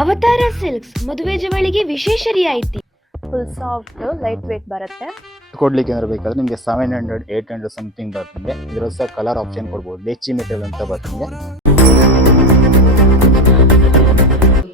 ಅವತಾರ ಸಿಲ್ಕ್ಸ್ ಮದುವೆ ಜವಳಿಗೆ ವಿಶೇಷ ರಿಯಾಯಿತಿ. ಫುಲ್ ಸಾಫ್ಟ್ ಲೈಟ್ ವೇಟ್ ಬರುತ್ತೆ. ಕೊಡ್ಲಿಕ್ಕೆ ಏನಾದ್ರು ಬೇಕಾದ್ರೆ ನಿಮಗೆ 700 800 ಸಮಥಿಂಗ್ ಬರ್ತದೆ. ಇದರ ಸಹ ಕಲರ್ ಆಪ್ಷನ್ ಕೊಡ್ಬೋದು. ಡೆಚ್ಚಿ ಮೆಟೀರಿಯಲ್ ಅಂತ ಬರ್ತದೆ.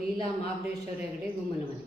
ಲೀಲಾ ಮಹಾಬಲೇಶ್ವರ ಹೆಗಡೆ ಗುಮ್ಮನ ಮನೆ.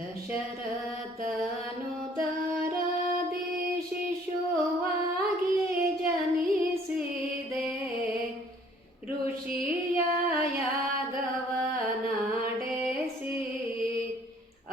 ದಶರಥನುದಾರದಿ ಶಿಶುವಾಗಿ ಜನಿಸಿದೆ, ಋಷಿಯ ಯಾಗವ ನಡೆಸಿ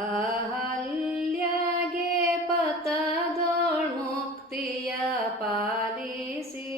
ಅಹಲ್ಯಗೆ ಪತದೋಳ್ ಮುಕ್ತಿಯ ಪಾಲಿಸಿ,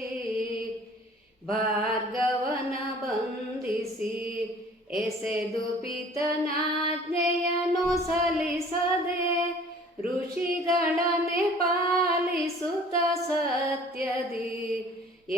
ಭಾರ್ಗವನ ಬಂಧಿಸಿ ಎಸೆದು ಪಿತನಾಜ್ಞೆಯನ್ನು ಸಲ್ಲಿಸದೆ, ಋಷಿಗಳನ್ನೇ ಪಾಲಿಸುತ್ತ ಸತ್ಯದಿ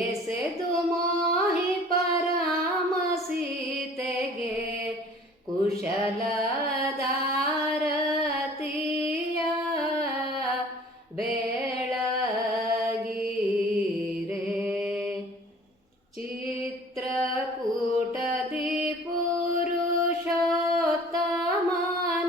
ಎಸೆದು ಮೋಹಿ ಪರಾಮ ಸೀತೆಗೆ ಕುಶಲದಾರತಿಯ ಬೆಳಗಿರೆ, ಚಿತ್ರಕೂಟದಿ ಪುರುಷೋತ್ತಮ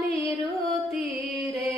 ನಿರುತಿರೆ,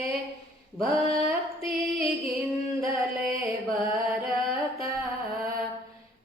ಭಕ್ತಿಗಿಂದಲೇ ಭರತ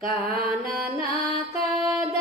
ಕಾನನ ಕಾದ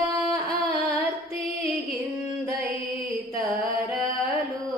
ಆರ್ತಿಗಿಂದೈ ತರಲು,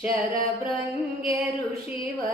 ಶರಭೃಂಗೆ ಋಷಿವರಗಿತ್ತು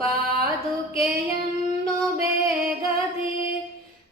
ಪಾದುಕೆಯನ್ನು ಬೇಗದಿ,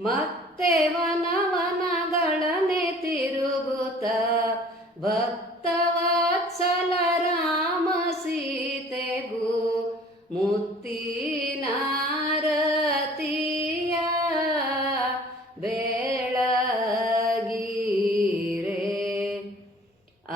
ಮತ್ತೆ ವನವನಗಳನೆ ತಿರುಗುತ್ತ ಭಕ್ತವತ್ಸಲ ರಾಮ ಸೀತೆಗೂ ಮುತ್ತಿನಾರತಿಯ ಬೆಳಗಿರೆ,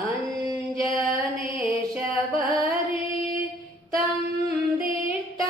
ಅಂಜನೇಶ ಬರಿ ತಂದಿಟ್ಟ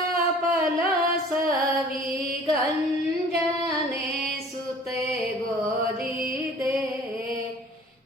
ಫಲಸವಿ ಗಂಜನೆ ಸುತೆ ಗೋಲಿದೆ,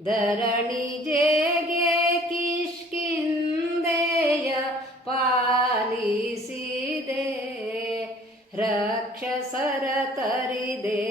ಧರಣಿ ಜೇಗೆ ಕಿಷ್ಕಿಂದೆಯ ಪಾಲಿಸಿದೆ, ರಾಕ್ಷಸರ ತರಿದೆ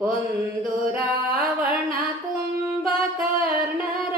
ಕೊಂದು ರಾವಣ ಕುಂಭಕರ್ಣರ,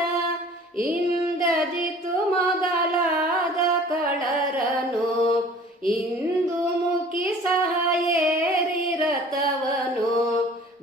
ಇಂದ್ರಜಿತು ಮೊದಲಾದ ಕಳರನು ಇಂದು ಮುಖಿ ಸಹ ಏರಿ ರಥವನು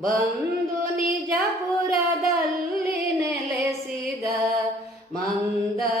ಬಂದು ನಿಜಪುರದಲ್ಲಿ ನೆಲೆಸಿದ, ಮಂದರೋದಾರ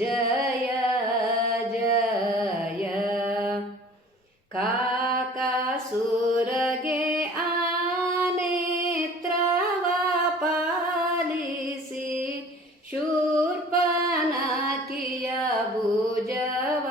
ಜಯ ಜಯ, ಕಾಕಾಸುರಗೆ ಆನೇತ್ರವ ಪಾಲಿಸಿ, ಶೂರ್ಪನಖಿಯ ಭುಜವ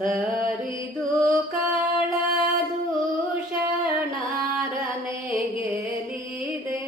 ತರಿದು ಕಳದೂಷಣರನೆ ಗೆಲಿದೆ,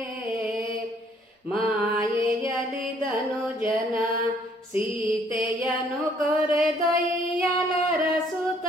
ಮಾಯೆಯಲಿದನು ಜನ ಸೀತೆಯನು ಕೊರೆದೊಯ್ಯಲರ ಸುತ,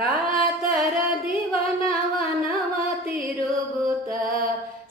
ಕಾತರ ದಿವನವನವ ತಿರುಗುತ್ತ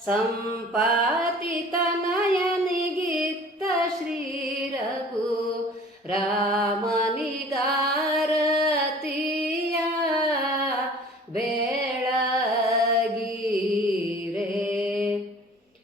ಸಂಪಾತಿ ತನಯನಿಗಿತ್ತ ಶ್ರೀರಘು ರಾಮನಿಗಾರತಿಯ ಬೆಳಗಿರೆ,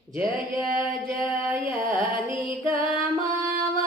ಜಯ ಜಯ ನಿಗಮವ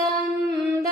ತಂದ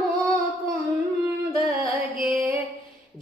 ಮುಕುಂದಗೆ,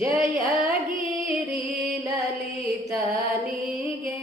ಜಯಗಿರಿ ಲಲಿತನಿಗೆ,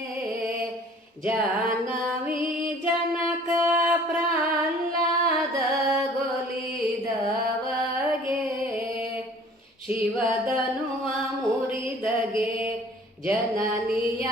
ಜಾಹ್ನವಿ ಜನಕ ಪ್ರಹ್ಲಾದ ಗೊಲಿದವಗೆ, ಶಿವಧನುವ ಮುರಿದಗೆ, ಜನನಿಯ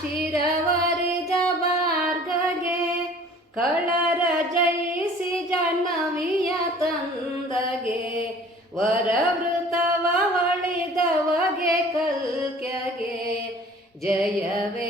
ಶಿರವರಿದ ಭಾರ್ಗಗೆ, ಕಳರ ಜಯಿಸಿ ಜನವಿಯ ತಂದಗೆ, ವರವೃತವ ಒಳಿದವಗೆ ಕಲ್ಕ್ಯಗೆ, ಜಯವೇ